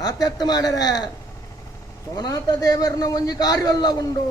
ಆತೆತ್ತು ಮಾಡರೆ ಸೋಮನಾಥ ದೇವರನ ಒಂಜಿ ಕಾರ್ಯಲ್ಲ ಉಂಡು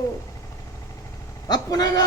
ಅಪ್ಪನಾಗ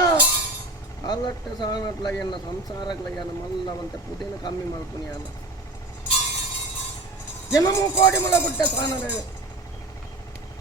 ಅಲ್ಲಟ್ಟ ಸಾಣಟ್ಲಾಗ್ಯನ್ನ ಸಂಸಾರಗ್ಲಾಗ್ಯನ್ನ ಮಲ್ಲವಂತ ಪುದೇನ ಕಮ್ಮಿ ಮಾಡ್ಕೊನಿಯಲ್ಲ ಜಮ ಮೂಕೋಡಿ ಮುಲ ಬಿಟ್ಟ ಸಾಣರು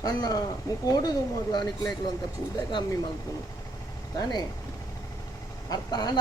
ಅಣ್ಣ ಮೂಕೋಡಿ ತುಮ್ಮಗ್ಲ ನಿಕ್ಲೇಕ್ಲು ಅಂತ ಪೂದೆ ಕಮ್ಮಿ ಮಲ್ಪುನು ತಾನೇ ಅರ್ಥ ಅಣ್ಣ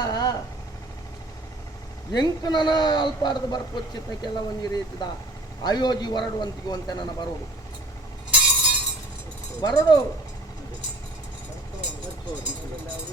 ಎಂಕ್ ನನ್ನ ಅಲ್ಪಾರ್ದ ಬರ್ಕೊಚ್ಚಿತ್ತಕ್ಕೆಲ್ಲ ಒಂಜಿ ರೀತಿದ ಅಯೋಜಿ ಹೊರಡುವಂತಿಗೆ ಅಂತ ನನ್ನ ಬರೋಡು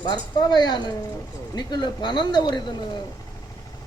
ಬರ್ತವಯಾನು ನಿಖಿಲ್ ಪನಂದ ಉರಿದನು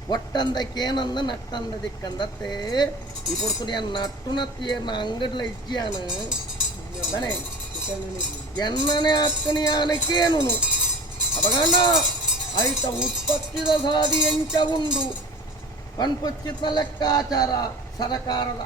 ಒಟ್ಟಂದಕ್ಕೇನಂದ ನಟ್ಟಂದ ದಿಕ್ಕಂದತ್ತೆ ಈ ಪುಡ್ತುಡಿಯ ನಟ್ಟು ನತ್ತಿಯನ್ನ ಅಂಗಡ್ಲ ಇಜ್ಜಿಯಾನು ತಾನೆ ಎಣ್ಣನೆ ಅಕ್ಕನಿಯಾನಕ್ಕೇನು ಅವಗಣ್ಣ ಐತ ಉತ್ಪತ್ತಿದ ಸಾದಿ ಎಂಚ ಉಂಡು ಪನ್ಪುಚ್ಚಿತ ಲೆಕ್ಕಾಚಾರ ಸರಕಾರದ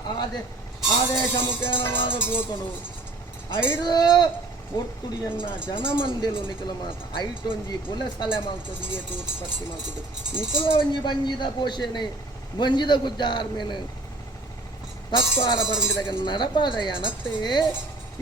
ಆದೇಶ ಮುಖೇನವಾದ ಪೋತಡು ಐದು ಒಟ್ಟುಡಿಯನ್ನ ಜನಮಂದಿಲು ನಿಖಿಲ ಮಾತ ಐಟೊಂಜಿ ಪುಲಸಲೆ ಮಾಡ್ತದೆ ಏತು ಉತ್ಪತ್ತಿ ಮಾಡ್ತದೆ ನಿಖಿಲ ಒಂಜಿ ಬಂಜಿದ ಪೋಷಣೆ ಬಂಜಿದ ಗುಜ್ಜಾರ್ಮೇನು ತತ್ವಾರ ಬರಂದಿದಾಗ ನಡಪಾದಯ ನತ್ತೆ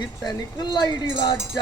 ಇತ್ತ ನಿಖಿಲ ಇಡೀ ರಾಜ್ಯ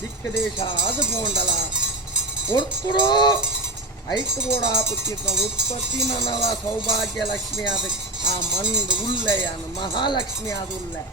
ದಿಕ್ಕ ದೇಶ ಅದು ಬೋಂಡಲ ಒರ್ತುಡು ಐಕ್ ಬೋಡ ಪುಚ್ಚಿತ ಉತ್ಪತ್ತಿ ನನ್ನವ ಸೌಭಾಗ್ಯ ಲಕ್ಷ್ಮಿ ಆದ ಆ ಮಂದು ಉಲ್ಲೆಯನು ಮಹಾಲಕ್ಷ್ಮಿ ಆದ ಉಲ್ಲೆ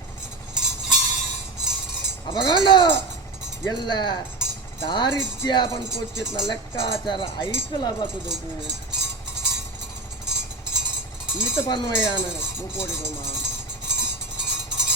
ಅವಗಂಡ ಎಲ್ಲ ದಾರಿದ್ರ್ಯ ಪನ್ಪೊಚ್ಚಿತ್ನ ಲೆಕ್ಕಾಚಾರ ಐಕಲ ಬತದು ಈತ ಪನ್ವಯಾನ ಮುಕೋಡಿದಮ್ಮ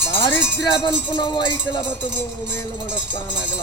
ದಾರಿದ್ರ್ಯ ಪನ್ಪುನವು ಐಕಲ ಬತದು ಮೇಲು ಮಡಸ್ಥಾನಗಳ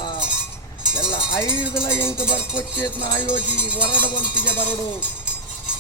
ಎಲ್ಲ ಐದಲ ಎಂಟು ಬರ್ಪೊಚ್ಚಿತ್ನ ಆಯೋಜಿ ಹೊರಡುವಂತಿಗೆ ಬರಡು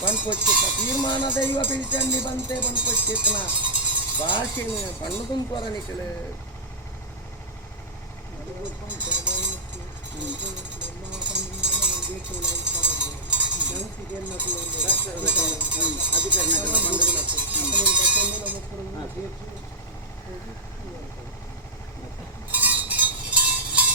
ಪನ್ಪೊಚ್ಚಿತ್ನ ತೀರ್ಮಾನ ದೈವ ಪಿಲ್ಚಂಡಿ ಬಂತೆ ಪನ್ಪೊಚ್ಚಿತ್ನ ಭಾಷೆನ ಪಣ್ಣು ತುಂಪರ ನಿಖಿಲ್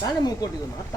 ತಾನೇ ಮೂಕೊಟ್ಟಿದ್ದು ಮಾತ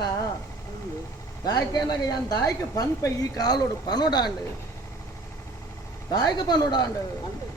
ದಾಯಕೇನಾಗ ಯಾನ್ ದಾಯಕ ಪನ್ಪ ಈ ಕಾಲೋಡು ಪನೋಡಾಂಡು ದಾಯಕ ಪನೋಡಾಂಡು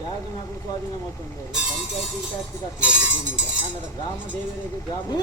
ಜಾಗ ಮಗಳು ಸ್ವಾಧೀನ ಮಾಡ್ಕೊಂಡು ಪಂಚಾಯತಿ ಜಾಸ್ತಿ ಕಟ್ಟಬೇಕು ಭೂಮಿದ ಅಂದ್ರೆ ಗ್ರಾಮ ದೇವರಿಗೆ ಗ್ರಾಮ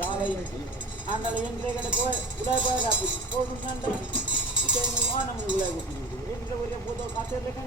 ದಾಳ ಇಟ್ಟು ಅಂದ್ರೆ ಎಂದ್ರೆಗಡೆ ಉಡಾಯ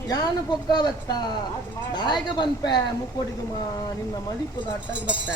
ಯಾನು ಪೊಕ್ಕ ಬತ್ತ ದಾಯಕ ಪನ್ಪೆ ಮುಕ್ಕೊಟ್ಟಿದ್ದು ನಿನ್ನ ಮದಿಪುದ ಅಟ್ಟಾಗ ಬತ್ತ